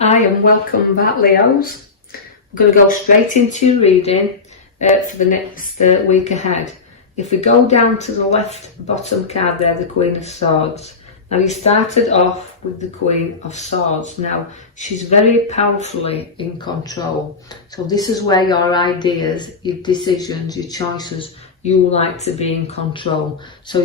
Hi and welcome back, Leos. I'm going to go straight into your reading for the next week ahead. If we go down to the left bottom card there, the Queen of Swords. Now you started off with the Queen of Swords. Now she's very powerfully in control. So this is where your ideas, your decisions, your choices, you like to be in control. So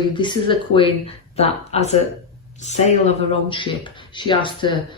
this is a queen that has a sail of her own ship. She has to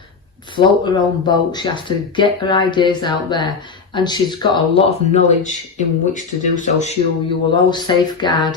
float her own boat, she has to get her ideas out there, and she's got a lot of knowledge in which to do so. You will always safeguard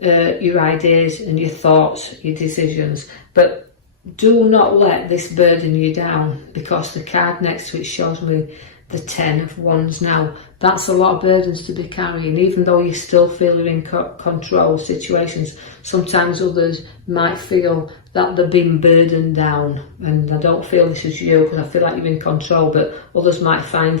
your ideas and your thoughts, your decisions, but do not let this burden you down, because the card next to it shows me the 10 of Wands. Now that's a lot of burdens to be carrying, even though you still feel you're in control situations. Sometimes others might feel that they're being burdened down, and I don't feel this is you, because I feel like you're in control, but others might find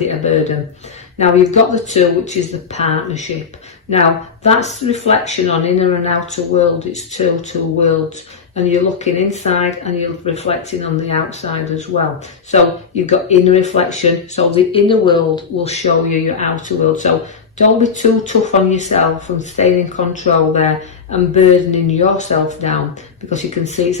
it a burden. Now you've got the 2, which is the partnership. Now that's reflection on inner and outer world. It's two worlds, and you're looking inside and you're reflecting on the outside as well. So you've got inner reflection, so the inner world will show you your outer world. So don't be too tough on yourself and staying in control there and burdening yourself down, because you can see it's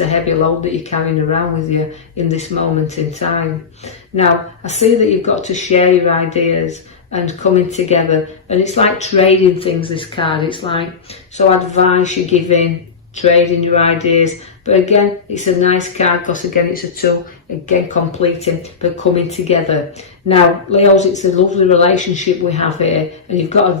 a heavy load that you're carrying around with you in this moment in time. Now I see that you've got to share your ideas and coming together, and it's like trading things, this card. It's like, so advice you're giving, trading your ideas, but again it's a nice card because again it's a 2, again completing but coming together. Now Leos, it's a lovely relationship we have here, and you've got a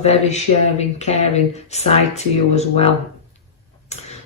very sharing, caring side to you as well.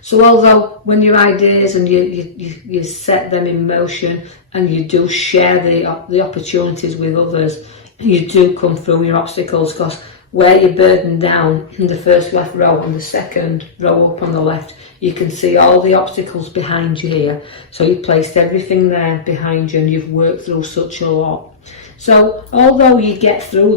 So although when your ideas and you set them in motion and you do share the opportunities with others, you do come through your obstacles, because where you're burdened down in the first left row and the second row up on the left, you can see all the obstacles behind you here. So you've placed everything there behind you, and you've worked through such a lot. So although you get through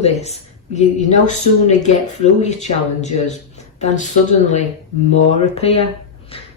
this, you no sooner get through your challenges than suddenly more appear.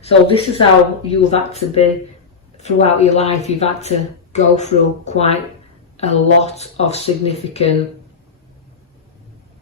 So this is how you've had to be throughout your life. You've had to go through quite a lot of significant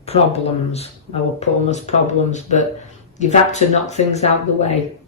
problems. I will put them as problems, but you've had to knock things out the way.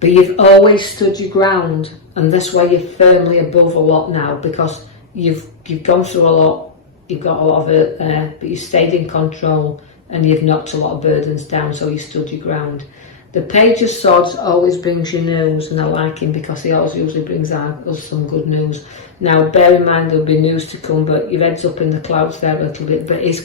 But you've always stood your ground, and that's why you're firmly above a lot now, because you've gone through a lot, you've got a lot of it there, but you stayed in control and you've knocked a lot of burdens down, so you stood your ground. The Page of Swords always brings you news, and I like him because he always usually brings us some good news. Now bear in mind there'll be news to come, but your head's up in the clouds there a little bit, but it's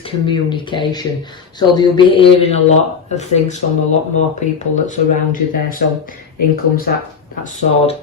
communication. So you'll be hearing a lot of things from a lot more people that's around you there. So in comes that sword.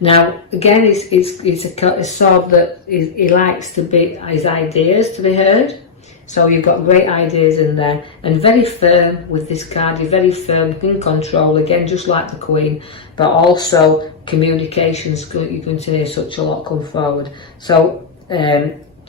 Now again, it's a sword that he likes to be, his ideas to be heard. So you've got great ideas in there, and very firm with this card. You're very firm, in control, again just like the Queen, but also communications, you're going to hear such a lot come forward. So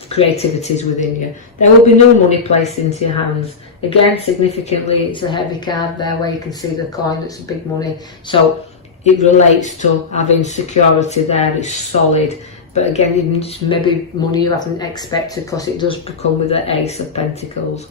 creativity is within you. There will be new money placed into your hands. Again, significantly, it's a heavy card there where you can see the coin, it's big money. So it relates to having security there, it's solid. But again, it's maybe money you haven't expected, because it does come with the Ace of Pentacles.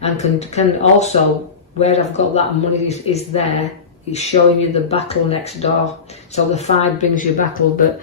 And can also, where I've got that money is there, it's showing you the battle next door. So the 5 brings you battle, but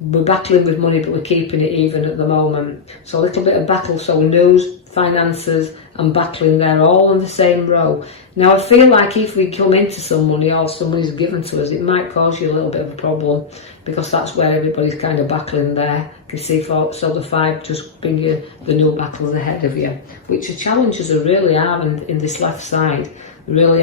we're battling with money, but we're keeping it even at the moment. So a little bit of battle, so news, finances and battling there, all in the same row. Now I feel like if we come into some money, or some money's given to us, it might cause you a little bit of a problem, because that's where everybody's kind of battling there. You can see, so the 5 just bring you the new battles ahead of you, which the challenges really are in this left side, really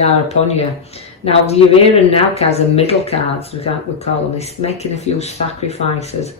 are upon you. Now your here and now cards are middle cards, we call them. It's making a few sacrifices.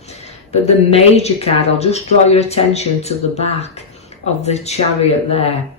But the major card, I'll just draw your attention to the back of the Chariot there.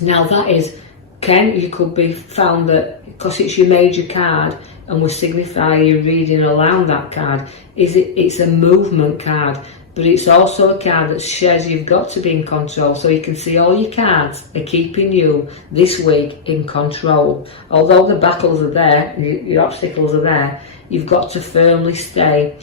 Now that is, you could be found that, because it's your major card and will signify your reading around that card, it's a movement card, but it's also a card that says you've got to be in control. So you can see all your cards are keeping you this week in control. Although the battles are there, your obstacles are there, you've got to firmly stay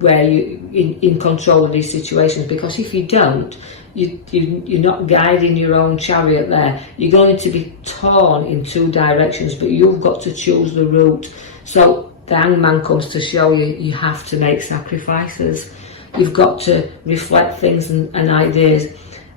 where you in control of these situations, because if you don't, you're not guiding your own chariot there. You're going to be torn in two directions, but you've got to choose the route. So the hangman comes to show you have to make sacrifices. You've got to reflect things and ideas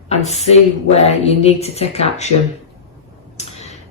and see where you need to take action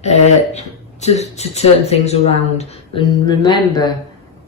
to turn things around. And remember,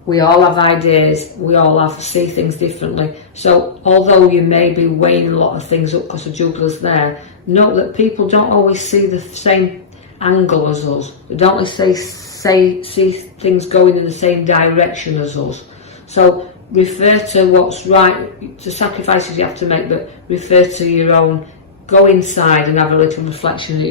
we all have ideas, we all see things differently. So although you may be weighing a lot of things up because the juggler's there, note that people don't always see the same angle as us. They don't always see things going in the same direction as us. So refer to what's right, to sacrifices you have to make, but refer to your own. Go inside and have a little reflection at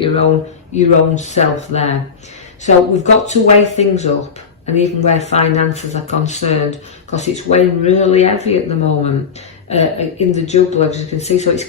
your own self there. So we've got to weigh things up, and even where finances are concerned, because it's weighing really heavy at the moment in the juggler, as you can see. So it's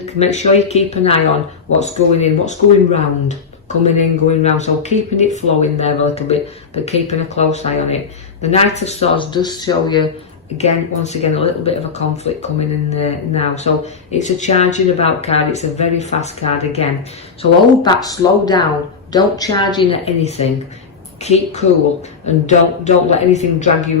make sure you keep an eye on what's going in, what's going round, coming in, going round. So keeping it flowing there a little bit, but keeping a close eye on it. The Knight of Swords does show you, once again, a little bit of a conflict coming in there now. So it's a charging about card. It's a very fast card again. So hold back, slow down. Don't charge in at anything. Keep cool, and don't let anything drag you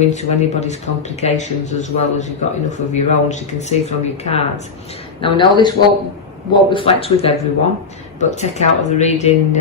into anybody's complications, as well as you've got enough of your own, as you can see from your cards. Now I know this won't reflect with everyone, but take out of the reading,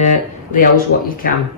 Leos, what you can.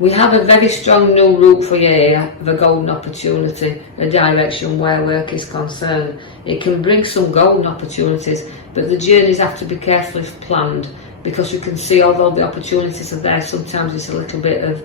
We have a very strong new route for you here, of a golden opportunity, a direction where work is concerned. It can bring some golden opportunities, but the journeys have to be carefully planned, because you can see, although the opportunities are there, sometimes it's a little bit of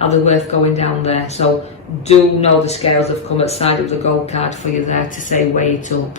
are they worth going down there. So do know the scales have come at the side of the gold card for you there to say weigh it up.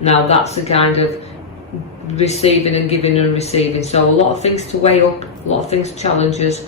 Now that's the kind of receiving and giving and receiving. So a lot of things to weigh up, a lot of things challenges,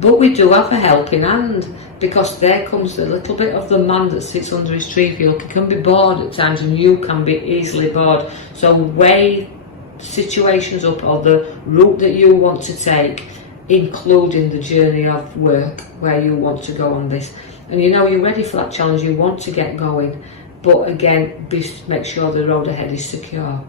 but we do have a helping hand, because there comes a little bit of the man that sits under his tree. If you look, he can be bored at times, and you can be easily bored. So weigh situations up, or the route that you want to take, including the journey of work where you want to go on this. And you know you're ready for that challenge, you want to get going, but again, make sure the road ahead is secure.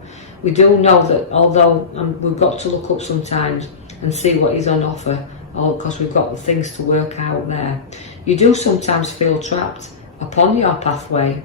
We do know that although we've got to look up sometimes and see what is on offer, because we've got things to work out there, you do sometimes feel trapped upon your pathway.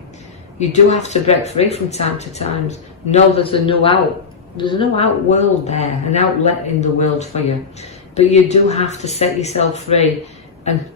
You do have to break free from time to time. Know there's a new out. There's no out world there, an outlet in the world for you, but you do have to set yourself free and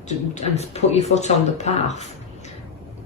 put your foot on the path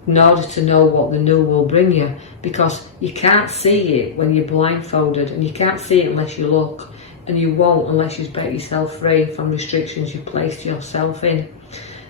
in order to know what the new will bring you, because you can't see it when you're blindfolded, and you can't see it unless you look, and you won't unless you break yourself free from restrictions you've placed yourself in.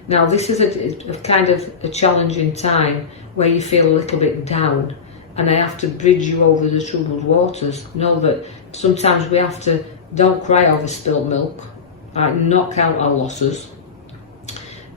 Now this is a kind of a challenging time where you feel a little bit down, and I have to bridge you over the troubled waters. Know that sometimes we have to, don't cry over spilt milk, not count our losses,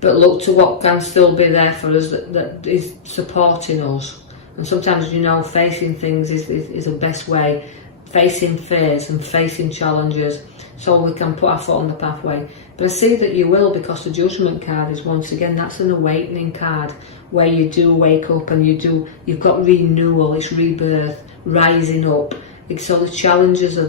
but look to what can still be there for us that is supporting us. And sometimes, you know, facing things is the best way, facing fears and facing challenges, so we can put our foot on the pathway. But I see that you will, because the Judgment card is, once again, that's an awakening card, where you do wake up and you've got renewal, it's rebirth, rising up. So the challenges are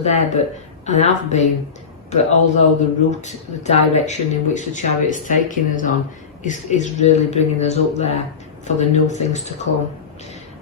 there, and have been, but although the route, the direction in which the chariot's taking us on is really bringing us up there for the new things to come.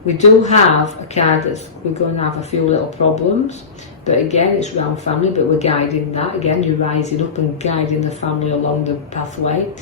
We do have a card that's, we're going to have a few little problems, but again, it's around family, but we're guiding that. Again, you're rising up and guiding the family along the pathway.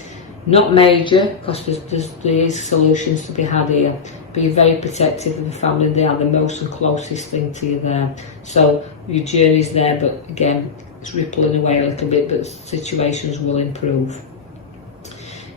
Not major, because there is solutions to be had here. Be very protective of the family. They are the most and closest thing to you there. So your journey's there, but again, it's rippling away a little bit, but situations will improve.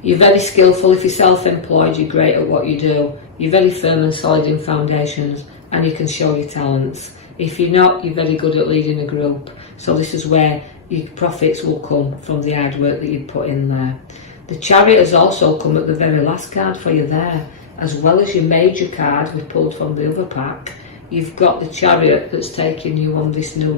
You're very skillful. If you're self-employed, you're great at what you do. You're very firm and solid in foundations, and you can show your talents. If you're not, you're very good at leading a group. So this is where your profits will come from the hard work that you put in there. The Chariot has also come at the very last card for you there, as well as your major card we pulled from the other pack. You've got the Chariot that's taking you on this new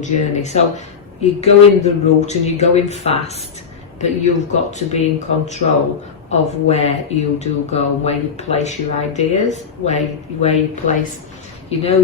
journey. So you're going the route and you're going fast, but you've got to be in control of where you do go and where you place your ideas, where you place, you know,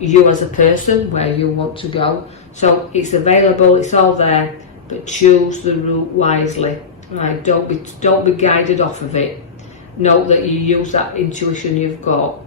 you as a person, where you want to go. So it's available, it's all there, but choose the route wisely. Right? Don't be guided off of it. Know that you use that intuition you've got,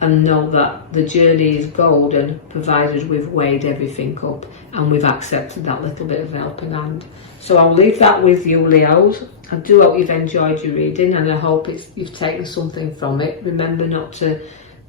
and know that the journey is golden, provided we've weighed everything up and we've accepted that little bit of helping hand. So I'll leave that with you, Leos. I do hope you've enjoyed your reading, and I hope you've taken something from it. Remember not to,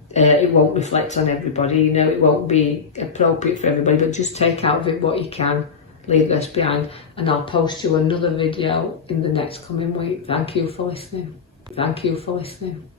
it won't reflect on everybody, you know, it won't be appropriate for everybody, but just take out of it what you can, leave this behind, and I'll post you another video in the next coming week. Thank you for listening. Thank you for listening.